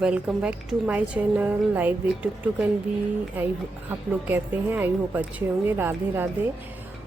Welcome back to my channel life with Tuk Tuk Anvi. आप लोग कैसे हैं? आई होप अच्छे होंगे। राधे राधे।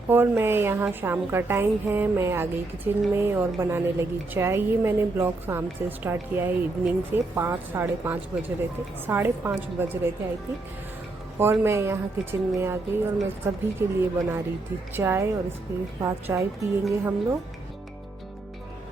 और मैं यहाँ शाम का टाइम है, मैं आ गई किचन में और बनाने लगी चाय। ये मैंने ब्लॉग शाम से स्टार्ट किया है, इवनिंग से 5-5:30 बज रहे थे, 5:30 बज रहे थे आई थिंक। और मैं यहाँ किचन में आ गई और मैं सभी के लिए बना रही थी चाय, और इसके बाद चाय पियेंगे हम लोग।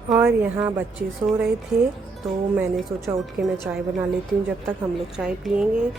और यहाँ बच्चे सो रहे थे तो मैंने सोचा उठ के मैं चाय बना लेती हूँ जब तक हम लोग चाय पियेंगे।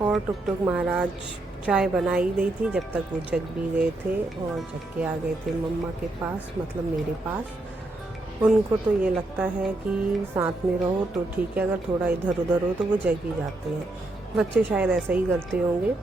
और टुक टुक महाराज चाय बना ही गई थी जब तक वो जग भी गए थे, और जग के आ गए थे मम्मा के पास, मतलब मेरे पास। उनको तो ये लगता है कि साथ में रहो तो ठीक है, अगर थोड़ा इधर उधर हो तो वो जग ही जाते हैं। बच्चे शायद ऐसा ही करते होंगे,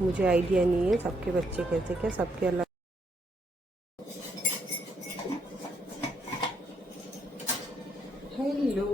मुझे आइडिया नहीं है सबके बच्चे कैसे, क्या सबके अलग। Hello,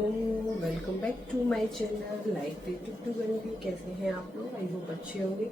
welcome back to my channel life with Tuk Tuk Anvi. कैसे हैं आप लोग? आई होप अच्छे होंगे।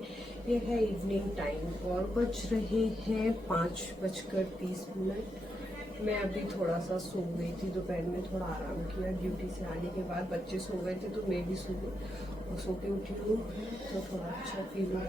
ये है इवनिंग टाइम और बज रहे हैं 5:30। मैं अभी थोड़ा सा सो गई थी, दोपहर में थोड़ा आराम किया ड्यूटी से आने के बाद। बच्चे सो गए थे तो मैं भी सो गई और सो के उठी हूँ तो थोड़ा अच्छा फील हुआ।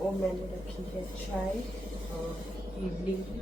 और मैंने रखी है चाय इवनिंग की,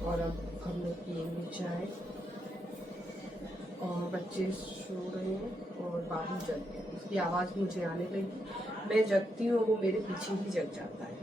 और अब हम लोग पियेंगे चाय। और बच्चे सो रहे हैं और बाबू जग गए, उसकी आवाज़ मुझे आने लगी। मैं जगती हूँ, वो मेरे पीछे ही जग जाता है।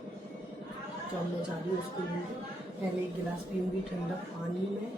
तो अब मैं जा रही हूँ उसको लूँगी। पहले एक गिलास पीऊँगी ठंडा पानी में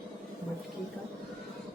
मटके का,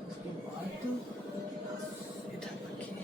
उसके बाद इधर रखिए।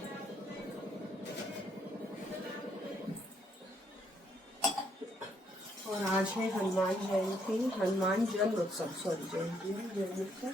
और आज है हनुमान जयंती, हनुमान जन्मोत्सव, सॉरी जयंती है, जन्मोत्सव।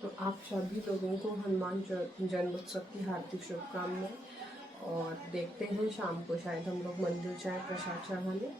तो आप सभी लोगों को हनुमान जन्मोत्सव की हार्दिक शुभकामनाएं। और देखते हैं शाम को शायद हम लोग मंदिर जाएं प्रसाद चढ़ाने।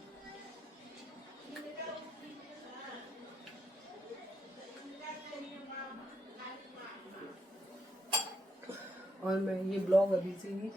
और मैं ये ब्लॉग अभी से ही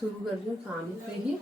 शुरू कर रही हूँ, शाम से ही।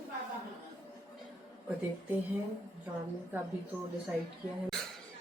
और देखते हैं जाने का भी तो डिसाइड किया है,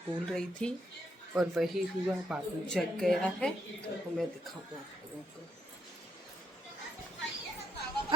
बोल रही थी और वही हुआ, बाबू जग गया है तो मैं दिखाऊंगा आप लोगों को।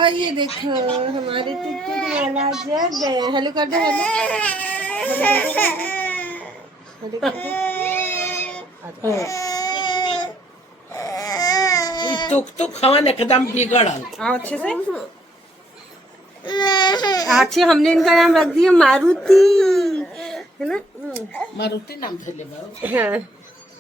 और ये देखो हमारे टुक टुक महाराज जग गए। हेलो कर दो, हेलो हेलो कर दो। टुक टुक हवन एकदम बिगड़ल। आओ अच्छे से। अच्छे, हमने इनका नाम रख दिया मारुति, है ना? मारुति नाम धरले बा। हाँ।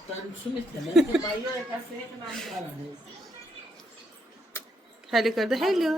तन सुमित है ना, तो माइयो एक से एक नाम करा दे। हेलो कर दो, हेलो।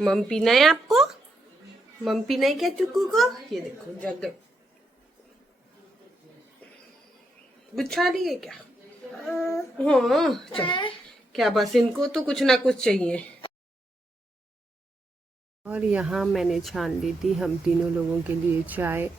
मम्पी नहीं आपको? मम्पी नहीं क्या चुक्कू को? ये देखो जग गए। बिछा लिए क्या? हाँ चल, क्या बस इनको तो कुछ ना कुछ चाहिए। और यहाँ मैंने छान ली थी हम तीनों लोगों के लिए चाय।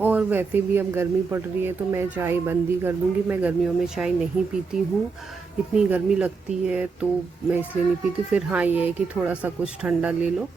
और वैसे भी अब गर्मी पड़ रही है तो मैं चाय बंद ही कर दूँगी। मैं गर्मियों में चाय नहीं पीती हूँ, इतनी गर्मी लगती है तो मैं इसलिए नहीं पीती। फिर हाँ ये है कि थोड़ा सा कुछ ठंडा ले लो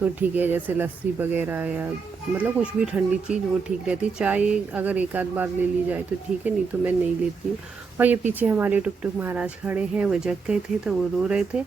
तो ठीक है, जैसे लस्सी वगैरह या मतलब कुछ भी ठंडी चीज़ वो ठीक रहती। चाय अगर एक आध बार ले ली जाए तो ठीक है, नहीं तो मैं नहीं लेती हूँ। और ये पीछे हमारे टुक टुक महाराज खड़े हैं, वो जग गए थे तो वो रो रहे थे,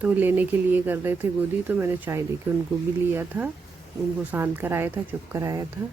तो लेने के लिए कर रहे थे गोदी, तो मैंने चाय देके उनको भी लिया था, उनको शांत कराया था, चुप कराया था।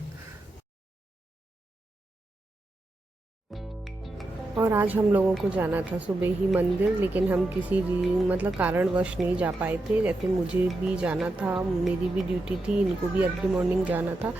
और आज हम लोगों को जाना था सुबह ही मंदिर, लेकिन हम किसी मतलब कारणवश नहीं जा पाए थे। जैसे मुझे भी जाना था, मेरी भी ड्यूटी थी, इनको भी अर्ली मॉर्निंग जाना था,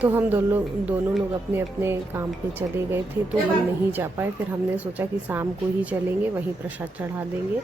तो हम दोनों लोग अपने अपने काम पे चले गए थे तो हम नहीं जा पाए। फिर हमने सोचा कि शाम को ही चलेंगे, वहीं प्रसाद चढ़ा देंगे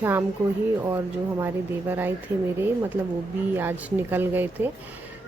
शाम को ही। और जो हमारे देवर आए थे मेरे, मतलब वो भी आज निकल गए थे,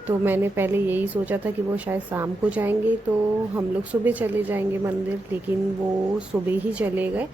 तो मैंने पहले यही सोचा था कि वो शायद शाम को जाएंगे तो हम लोग सुबह चले जाएंगे मंदिर, लेकिन वो सुबह ही चले गए।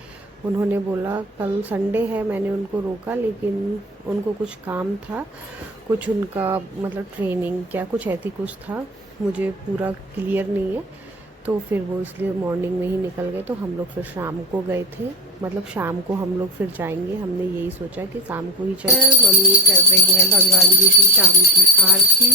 उन्होंने बोला कल संडे है, मैंने उनको रोका लेकिन उनको कुछ काम था, कुछ उनका मतलब ट्रेनिंग क्या कुछ ऐसी कुछ था, मुझे पूरा क्लियर नहीं है। तो फिर वो इसलिए मॉर्निंग में ही निकल गए, तो हम लोग फिर शाम को गए थे, मतलब शाम को हम लोग फिर जाएंगे। हमने यही सोचा कि शाम को ही चल। मम्मी कर रही हैं भगवान जी की शाम की आरती,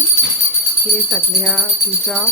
ये संध्या पूजा।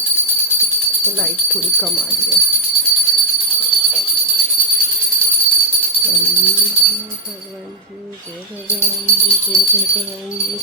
तो लाइट थोड़ी कम आ रही है। भगवान जी, जय भगवान जी, जय भगवान जी।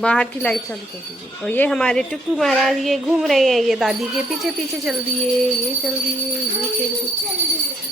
बाहर की लाइट चालू कर दीजिए। और ये हमारे टुक्कू महाराज ये घूम रहे हैं, ये दादी के पीछे पीछे चल दिए, ये चल दिए, ये चल दिए।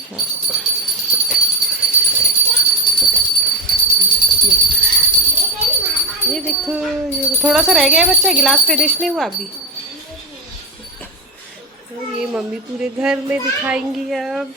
हाँ। ये देखो, ये थोड़ा सा रह गया है बच्चा, गिलास फिनिश नहीं हुआ अभी। और ये मम्मी पूरे घर में दिखाएंगी अब।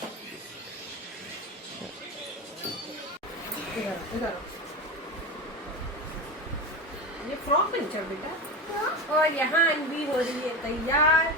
ये फ्रॉक पिंचर बेटा। और यहाँ अनवी हो रही है तैयार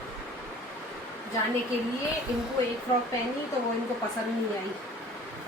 जाने के लिए। इनको एक फ्रॉक पहनी तो वो इनको पसंद नहीं आई।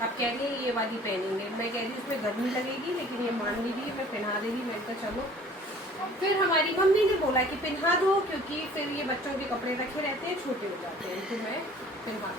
अब कह रही है ये वाली पहनेंगे। मैं कह रही हूँ इसमें गर्मी लगेगी, लेकिन ये मान ली रही है, मैं पहना देगी। मैं तो चलो। फिर हमारी मम्मी ने बोला कि पहना दो, क्योंकि फिर ये बच्चों के कपड़े रखे रहते हैं, छोटे हो जाते हैं। तो मैं पहना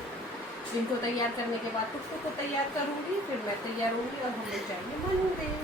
इनको तैयार करने के बाद टुक्कू को तैयार करूँगी, फिर मैं तैयार होंगी और हम लोग जाएंगे मंदिर।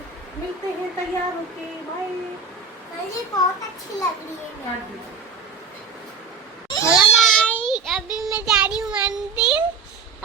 मिलते हैं तैयार होके। बाय। बहुत अच्छी लग रही है। काट दो। हेलो गाइस, अभी मैं जा रही हूँ मंदिर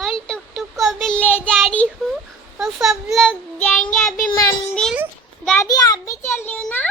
और टुकटुक को भी ले जा रही हूँ और सब लोग जाएंगे अभी मंदिर। दादी आप भी चल रही हो ना?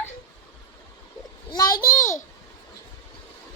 लाइडी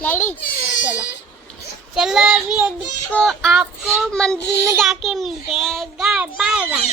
लाइडी चलो चलो अभी को आपको मंदिर में जाके मिलते हैं। Bye bye.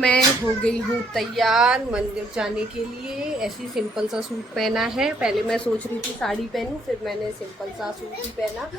मैं हो गई हूँ तैयार मंदिर जाने के लिए। ऐसी सिंपल सा सूट पहना है। पहले मैं सोच रही थी साड़ी पहनूं, फिर मैंने सिंपल सा सूट ही पहना।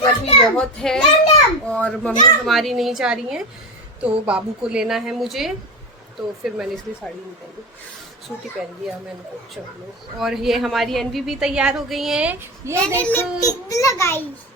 गर्मी बहुत है और मम्मी हमारी नहीं जा रही हैं, तो बाबू को लेना है मुझे, तो फिर मैंने इसलिए साड़ी नहीं पहनी, सूट ही पहन लिया मैंने। तो चलो। और ये हमारी अनवी भी तैयार हो गई है। ये देखो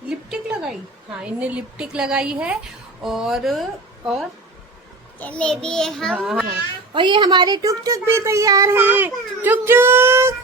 लिपस्टिक लगाई। हाँ, इनने लिपस्टिक लगाई है और चले दिए हम। हाँ। और ये हमारे टुक टुक भी तैयार हैं। टुक टुक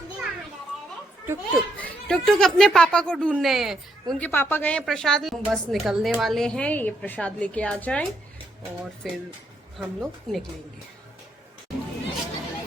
टुक टुक टुक टुक अपने पापा को ढूंढ रहे हैं। उनके पापा गए हैं प्रसाद, बस निकलने वाले हैं। ये प्रसाद लेके आ जाएं और फिर हम लोग निकलेंगे।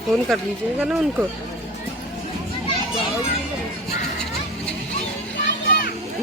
फोन कर लीजिएगा ना उनको।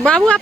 बाबू आप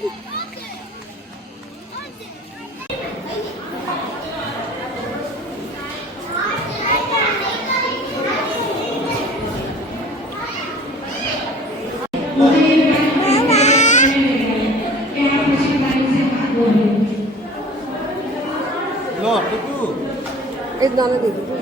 एक दाना दे दीजिए,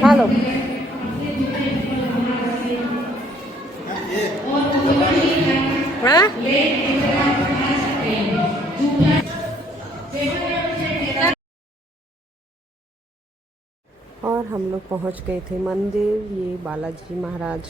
खा लो। हाँ? और हम लोग पहुंच गए थे मंदिर। ये बालाजी महाराज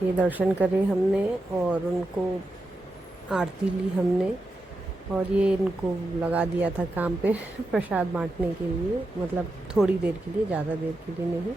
के दर्शन करे हमने और उनको आरती ली हमने। और ये इनको लगा दिया था काम पे प्रसाद बांटने के लिए, मतलब थोड़ी देर के लिए, ज़्यादा देर के लिए नहीं।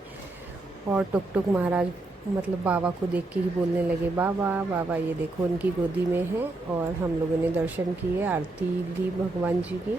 और टुक टुक महाराज मतलब बाबा को देख के ही बोलने लगे बाबा बाबा। ये देखो उनकी गोदी में है। और हम लोगों ने दर्शन किए, आरती ली भगवान जी की।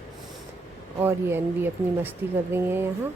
और ये अनवी अपनी मस्ती कर रही हैं यहाँ।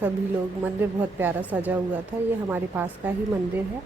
सभी लोग, मंदिर बहुत प्यारा सजा हुआ था। ये हमारे पास का ही मंदिर है,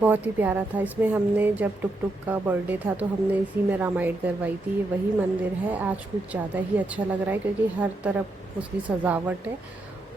बहुत ही प्यारा था। इसमें हमने जब टुक टुक का बर्थडे था तो हमने इसी में रामायण करवाई थी। ये वही मंदिर है। आज कुछ ज़्यादा ही अच्छा लग रहा है क्योंकि हर तरफ उसकी सजावट है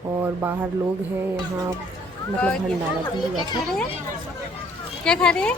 और बाहर लोग हैं यहाँ, मतलब भंडारा भी हुआ था। क्या खा रहे हैं?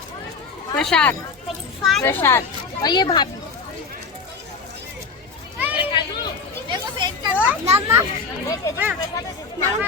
प्रसाद। प्रसाद। और ये भाभी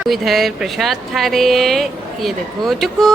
इधर प्रसाद खा रहे हैं। ये देखो टुकू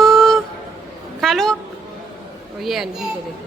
खा लो। और ये अनवी को देखो।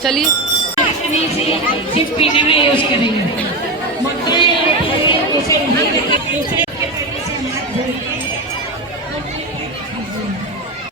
चलिए सिर्फ पीने में यूज करेंगे।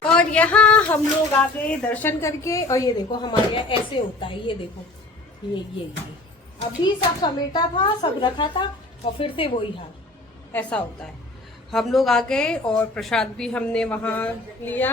और यहाँ हम लोग आ गए दर्शन करके। और ये देखो हमारे यहाँ ऐसे होता है। ये देखो ये अभी सब समेटा था, सब रखा था और फिर से वही हाल ऐसा होता है। हम लोग आ गए और प्रसाद भी हमने वहाँ लिया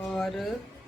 और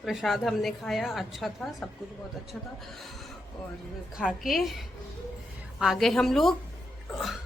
प्रसाद हमने खाया। अच्छा था, सब कुछ बहुत अच्छा था। और खा के आ गए हम लोग।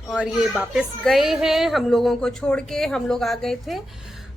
और ये वापस गए हैं हम लोगों को छोड़ के। हम लोग आ गए थे,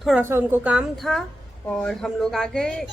थोड़ा सा उनको काम था और हम लोग आ गए।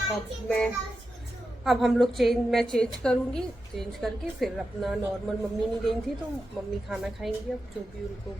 अब हम लोग मैं चेंज करूँगी, चेंज करके फिर अपना नॉर्मल, मम्मी नहीं गई थी तो मम्मी खाना खाएंगी, अब जो भी उनको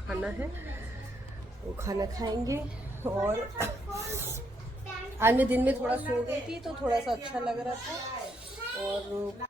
खाना है वो खाना खाएंगे। और आज मैं दिन में थोड़ा सो गई थी तो थोड़ा सा अच्छा लग रहा था। और